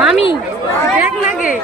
মামি দেখ লাগে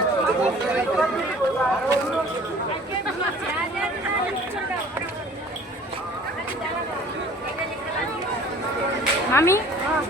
মামি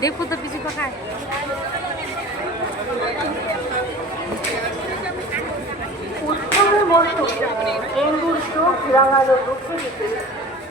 দেখো তো পিছু পাকায় উৎসবের মরশুমে ডেঙ্গুর চোখ রাঙানো রুখে দিতে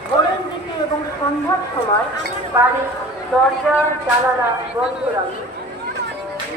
ভোরের দিকে এবং সন্ধ্যার সময় বাড়ির দরজা জানালা বন্ধ রাখুন।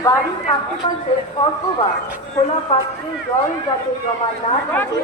বাড়ির আশেপাশে অথবা খোলা পাত্রে জল যাতে জমা না থাকে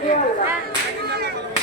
খেয়াল রাখুন।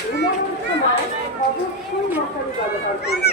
ঘুমানোর সময় অবশ্যই মশারি ব্যবহার করুন।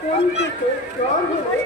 পরিশেষে জল হলে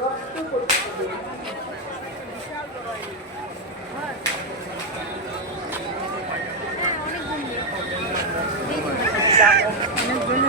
রক্ত পরীক্ষা করুন।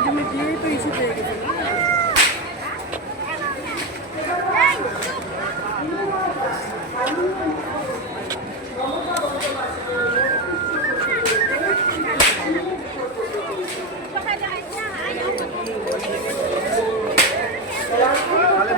জন্য দিয়েই তো ইস্যু পেয়ে গেছে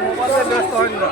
মোবাইলে ব্যস্ত হয় না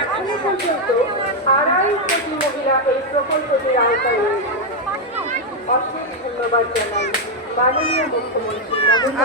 এখনো পর্যন্ত 2.5 কোটি মহিলা এই প্রকল্পটির আওতায় রয়েছে। অশেষ ধন্যবাদ জানাই মাননীয় মুখ্যমন্ত্রী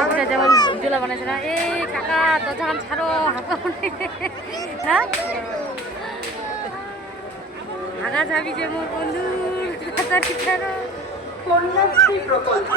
আচ্ছা যেমন জোলা বানাইছে না এই কাকা দরজাখান ছাড়ো হাঁকা হ্যাঁ হাঁকা যাবি যে মোর বন্ধু ছাড়ো কন্যাশ্রী প্রকল্প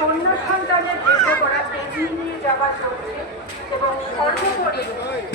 কন্যা সন্তানের বৃদ্ধ করা এগিয়ে নিয়ে যাওয়া চলছে এবং সর্বোপরি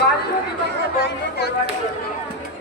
বাল্য বিবাহ বন্ধ করবার জন্য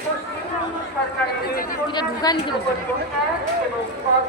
পশ্চিমবঙ্গ সরকারের প্রকল্প 1 এবং 2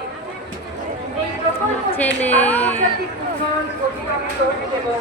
এই প্রকল্প ছেলে আন্তর্জাতিক উন্নয়ন অধিদপ্তর এবং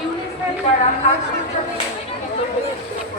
ইউনিসেফ দ্বারা আন্তর্জাতিক স্বীকৃত হয়েছে।